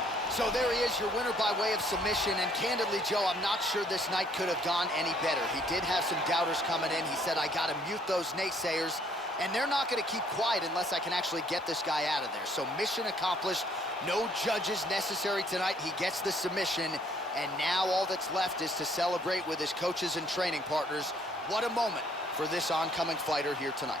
So there he is, your winner by way of submission. And candidly, Joe, I'm not sure this night could have gone any better. He did have some doubters coming in. He said, I got to mute those naysayers. And they're not going to keep quiet unless I can actually get this guy out of there. So mission accomplished. No judges necessary tonight. He gets the submission. And now all that's left is to celebrate with his coaches and training partners. What a moment for this oncoming fighter here tonight.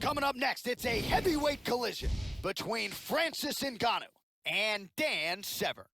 Coming up next, it's a heavyweight collision between Francis Ngannou and Dan Severn.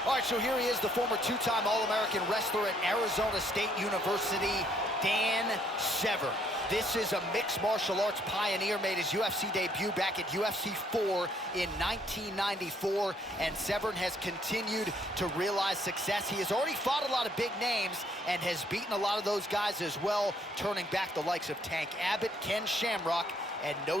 All right, so here he is, the former two-time All-American wrestler at Arizona State University, Dan Severn. This is a mixed martial arts pioneer, made his UFC debut back at UFC 4 in 1994, and Severn has continued to realize success. He has already fought a lot of big names and has beaten a lot of those guys as well, turning back the likes of Tank Abbott, Ken Shamrock, and no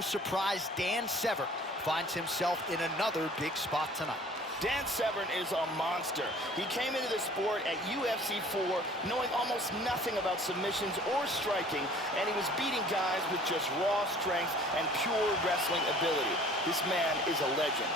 surprise, Dan Severn finds himself in another big spot tonight. Dan Severn is a monster. He came into the sport at UFC 4 knowing almost nothing about submissions or striking, and he was beating guys with just raw strength and pure wrestling ability. This man is a legend.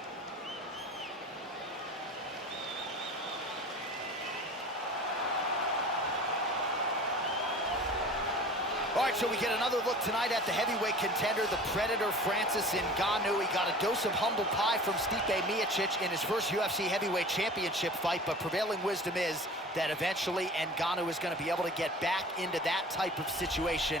All right, so we get another look tonight at the heavyweight contender, the Predator Francis Ngannou. He got a dose of humble pie from Stipe Miocic in his first UFC heavyweight championship fight, but prevailing wisdom is that eventually Ngannou is going to be able to get back into that type of situation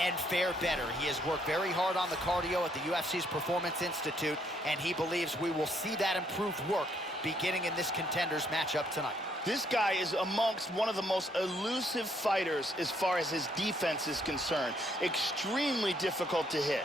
and fare better. He has worked very hard on the cardio at the UFC's Performance Institute, and he believes we will see that improved work beginning in this contenders matchup tonight. This guy is amongst one of the most elusive fighters as far as his defense is concerned. Extremely difficult to hit.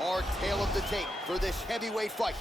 Our tale of the tape for this heavyweight fight.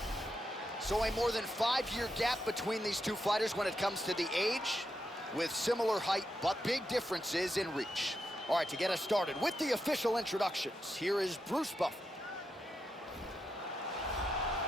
So a more than 5-year gap between these two fighters when it comes to the age, with similar height, but big differences in reach. All right, to get us started with the official introductions, here is Bruce Buffer.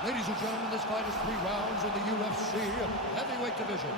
Ladies and gentlemen, this fight is 3 rounds in the UFC heavyweight division.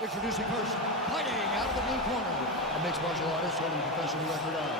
Introducing first, fighting out of the blue corner, a mixed martial artist holding a professional record of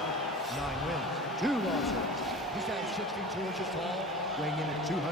9 wins, 2 losses. He stands 16 inches tall, weighing in at 250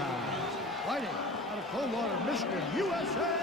pounds. Fighting out of Coldwater, Michigan, USA,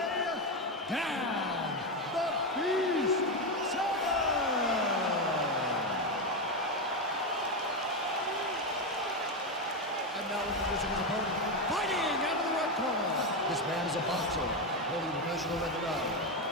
Dan the Beast Severn. And now introducing his opponent, fighting out of the red corner. This man is a boxer, holding a professional record of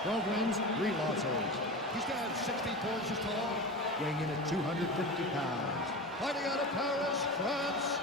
12 wins, 3 losses. He stands 64 inches tall, weighing in at 250 pounds. Fighting out of Paris, France,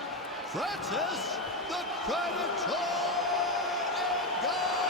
Francis the Predator Ngannou.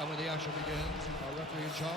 And when the action begins, our referee in charge,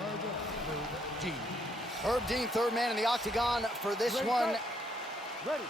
Herb Dean. Herb Dean, third man in the octagon for this one. Ready.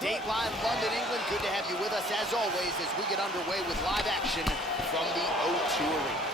Dateline, London, England. Good to have you with us as always as we get underway with live action from the O2 Arena.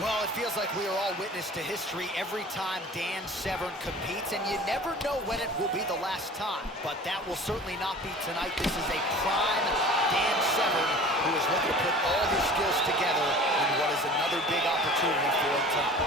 Well, it feels like we are all witness to history every time Dan Severn competes, and you never know when it will be the last time, but that will certainly not be tonight. This is a prime Dan Severn who is looking to put all his skills together in what is another big opportunity for him tonight.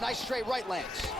Nice straight right lands.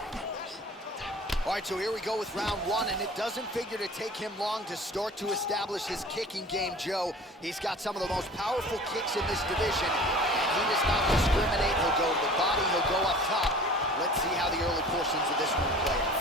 All right, so here we go with round one, and it doesn't figure to take him long to start to establish his kicking game, Joe. He's got some of the most powerful kicks in this division, and he does not discriminate. He'll go to the body, he'll go up top. Let's see how the early portions of this one play out.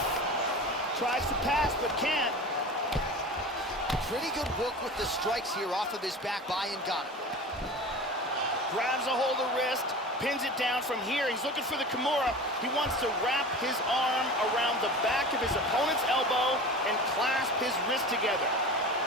Tries to pass, but can't. Pretty good work with the strikes here off of his back by Ngannou. Grabs a hold of wrist, pins it down from here. He's looking for the Kimura. He wants to wrap his arm around the back of his opponent's elbow and clasp his wrist together.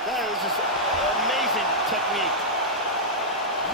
That is just amazing technique.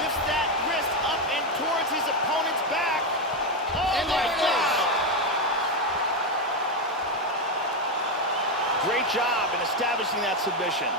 Lifts that wrist up and towards his opponent's back. Oh my God! Great job in establishing that submission.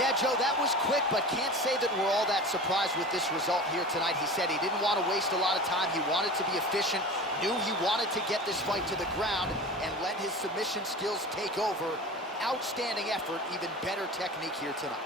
Yeah, Joe, that was quick, but can't say that we're all that surprised with this result here tonight. He said he didn't want to waste a lot of time. He wanted to be efficient, knew he wanted to get this fight to the ground, and let his submission skills take over. Outstanding effort, even better technique here tonight.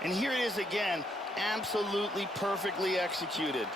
And here it is again, absolutely perfectly executed.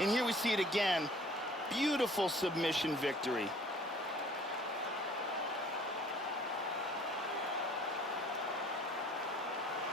And here we see it again. Beautiful submission victory.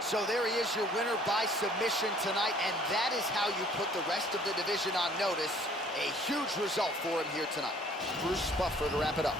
So there he is, your winner by submission tonight, and that is how you put the rest of the division on notice. A huge result for him here tonight. Bruce Buffer to wrap it up.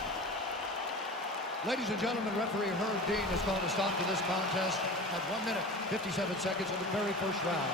Ladies and gentlemen, referee Herb Dean has called a stop to this contest at 1 minute, 57 seconds of the very first round.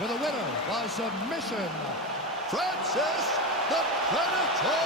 For the winner by submission, Francis the Predator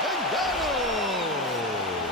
Ngannou.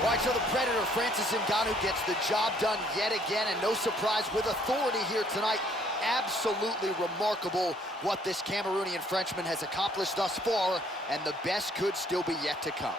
All right, so the Predator, Francis Ngannou, gets the job done yet again, and no surprise, with authority here tonight. Absolutely remarkable what this Cameroonian Frenchman has accomplished thus far, and the best could still be yet to come.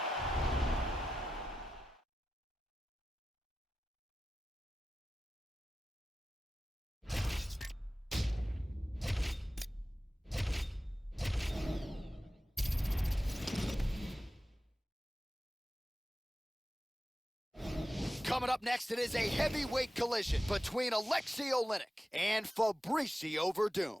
Coming up next, it is a heavyweight collision between Alexei Oleinik and Fabricio Werdum.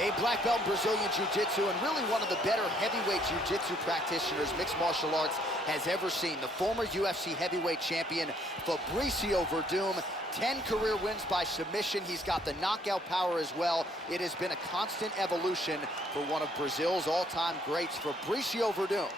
A black belt in Brazilian Jiu-Jitsu, and really one of the better heavyweight Jiu-Jitsu practitioners mixed martial arts has ever seen. The former UFC heavyweight champion, Fabricio Werdum, 10 career wins by submission. He's got the knockout power as well. It has been a constant evolution for one of Brazil's all-time greats, Fabricio Werdum,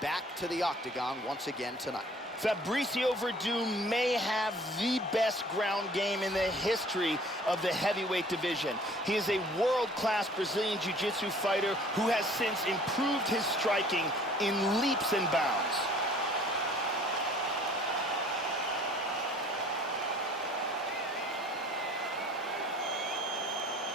back to the octagon once again tonight. Fabricio Werdum may have the best ground game in the history of the heavyweight division. He is a world-class Brazilian Jiu-Jitsu fighter who has since improved his striking in leaps and bounds.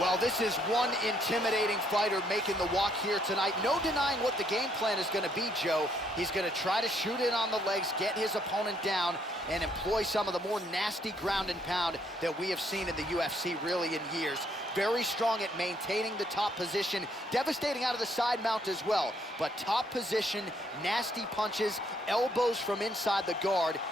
Well, this is one intimidating fighter making the walk here tonight. No denying what the game plan is going to be, Joe. He's going to try to shoot in on the legs, get his opponent down, and employ some of the more nasty ground and pound that we have seen in the UFC really in years. Very strong at maintaining the top position, devastating out of the side mount as well. But top position, nasty punches, elbows from inside the guard.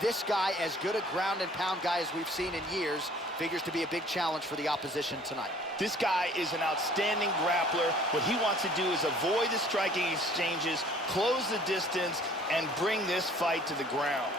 This guy, as good a ground and pound guy as we've seen in years, figures to be a big challenge for the opposition tonight. This guy is an outstanding grappler. What he wants to do is avoid the striking exchanges, close the distance, and bring this fight to the ground.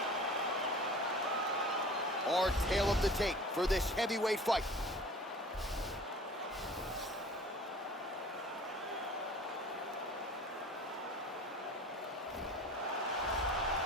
Our tale of the tape for this heavyweight fight.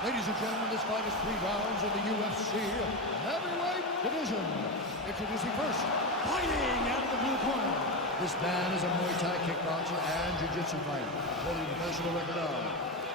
Ladies and gentlemen, this fight is 3 rounds in the UFC heavyweight division. Introducing first, fighting out of the blue corner. This man is a Muay Thai kickboxer and Jiu-Jitsu fighter, holding a personal record of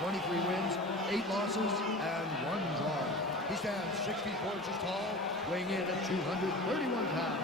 23 wins, 8 losses, and 1 draw. He stands 6 feet 4 inches tall, weighing in at 231 pounds.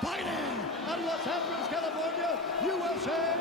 Fighting out of Los Angeles, California, USA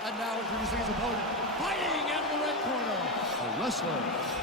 And now introducing his opponent, fighting out of the red corner, a wrestler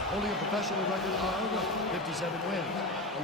holding a professional record of 57 wins,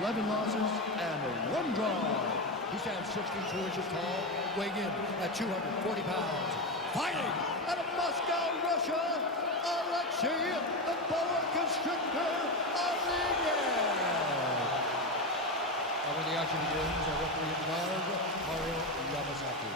11 losses, and 1 draw. He stands 62 inches tall, weighing in at 240 pounds. Fighting out of Moscow, Russia, Alexei, the boa constrictor of the year. And when the action begins, our referee in charge, Mario Yamasaki.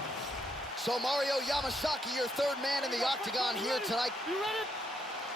So Mario Yamasaki, your third man in the octagon here tonight. You ready?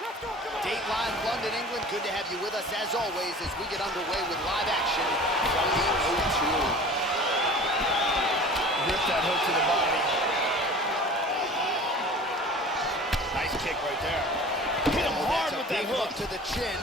Let's go, come on! Dateline, London, England. Good to have you with us as always as we get underway with live action from the O2. Rip that hook to the body. Nice kick right there. Hit him hard with that hook. To the chin.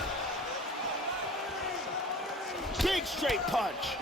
Big straight punch.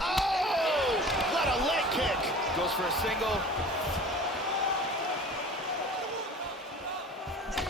Oh! What a leg kick. Goes for a single.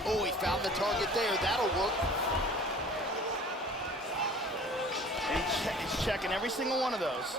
Oh, he found the target there. That'll work. And he's checking every single one of those.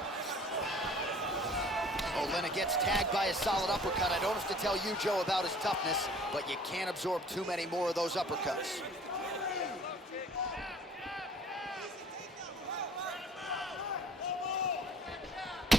Olena gets tagged by a solid uppercut. I don't have to tell you, Joe, about his toughness, but you can't absorb too many more of those uppercuts.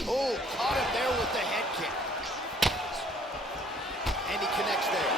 Oh, caught him there with the head kick. And he connects there.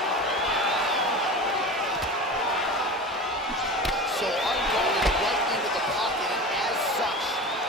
So unguarded right into the pocket, and as such,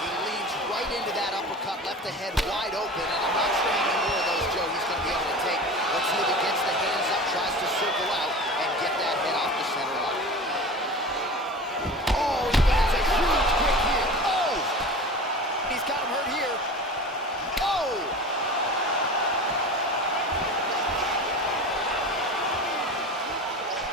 he leans right into that uppercut, left the head wide open, and I'm not sure how many more of those, Joe, he's going to be able to take. Let's see if he gets the hands up, tries to circle out, and get that head off the center line. Oh, he lands a huge kick here. Oh! He's got him hurt here. Oh!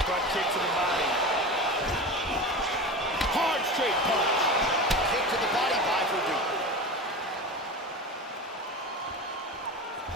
Front kick to the body. Hard straight punch. Kick to the body by Verdun.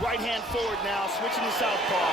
Right hand forward now, switching to southpaw.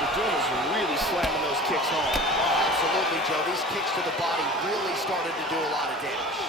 Verdun is really slamming those kicks home. Oh, absolutely, Joe. These kicks to the body really started to do a lot of damage.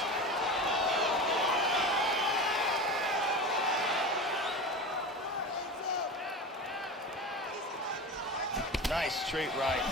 Nice straight right.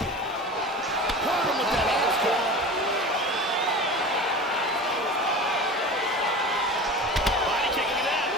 Caught him with that uppercut. Body kicking that.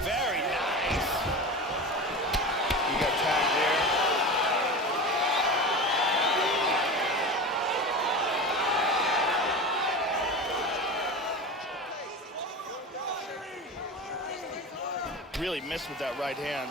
Very nice. You got tagged there. Really missed with that right hand.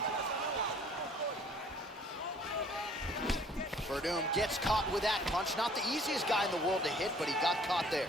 Verdun gets caught with that punch. Not the easiest guy in the world to hit, but he got caught there.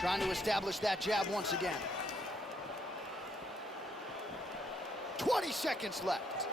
Trying to establish that jab once again. 20 seconds left.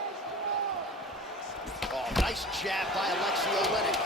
Oh, nice jab by Alexei Olenek.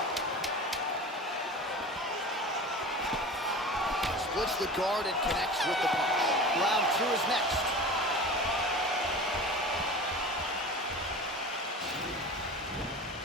Splits the guard and connects with the punch. Round 2 is next.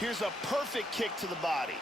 Here's a perfect kick to the body.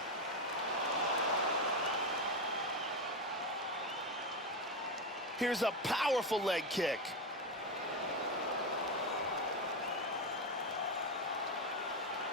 Here's a powerful leg kick.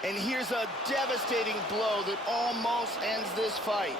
And here's a devastating blow that almost ends this fight.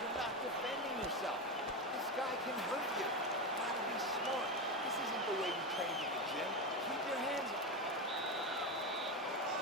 You're not defending yourself. This guy can hurt you. You gotta be smart. This isn't the way you train at the gym. Keep your hands up.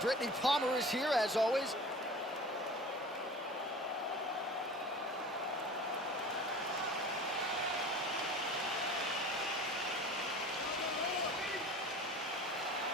Brittany Palmer is here, as always.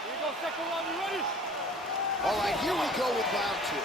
Here you go, second round, you ready? All right, here we go with round 2.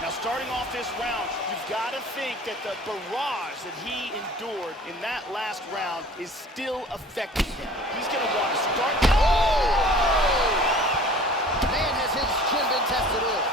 Now, starting off this round, you've got to think that the barrage that he endured in that last round is still affecting him. He's going to want to start. Oh! Man, has his chin been tested early.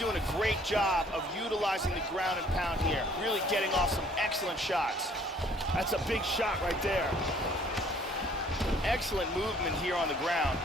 doing a great job of utilizing the ground and pound here, really getting off some excellent shots. That's a big shot right there. Excellent movement here on the ground.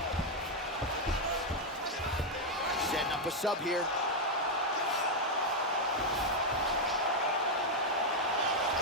Setting up a sub here.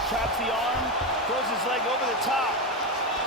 Traps the arm, throws his leg over the top.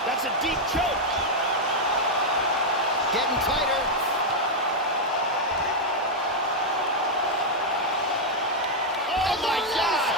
That's a deep choke. Getting tighter. Oh my God!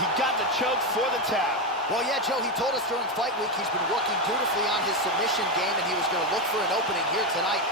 He got the choke for the tap. Well, yeah, Joe, he told us during fight week he's been working dutifully on his submission game, and he was going to look for an opening here tonight.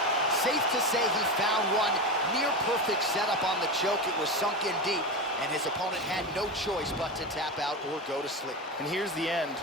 Safe to say he found one. Near perfect setup on the choke. It was sunk in deep, and his opponent had no choice but to tap out or go to sleep. And here's the end.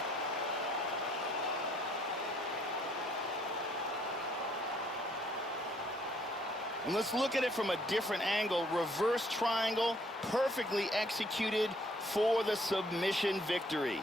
And let's look at it from a different angle. Reverse triangle, perfectly executed for the submission victory.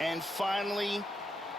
And finally,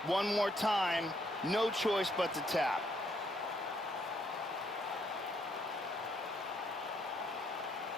one more time, no choice but to tap.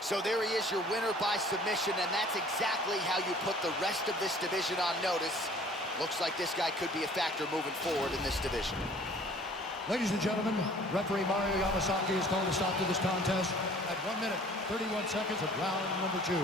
So there he is, your winner by submission, and that's exactly how you put the rest of this division on notice. Looks like this guy could be a factor moving forward in this division. Ladies and gentlemen, referee Mario Yamasaki has called a stop to this contest at 1 minute, 31 seconds of round number 2.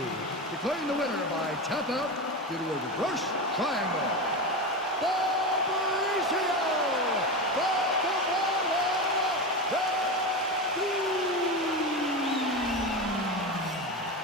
Declaring the winner by tap out due to a reverse triangle.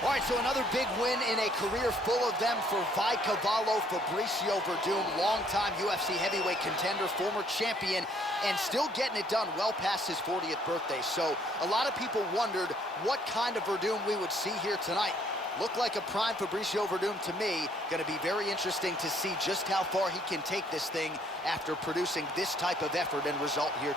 All right, so another big win in a career full of them for Cavallo Fabricio Verdum, longtime UFC heavyweight contender, former champion, and still getting it done well past his 40th birthday. So a lot of people wondered what kind of Verdum we would see here tonight. Looked like a prime Fabricio Verdum to me. Going to be very interesting to see just how far he can take this thing after producing this type of effort and result here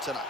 tonight.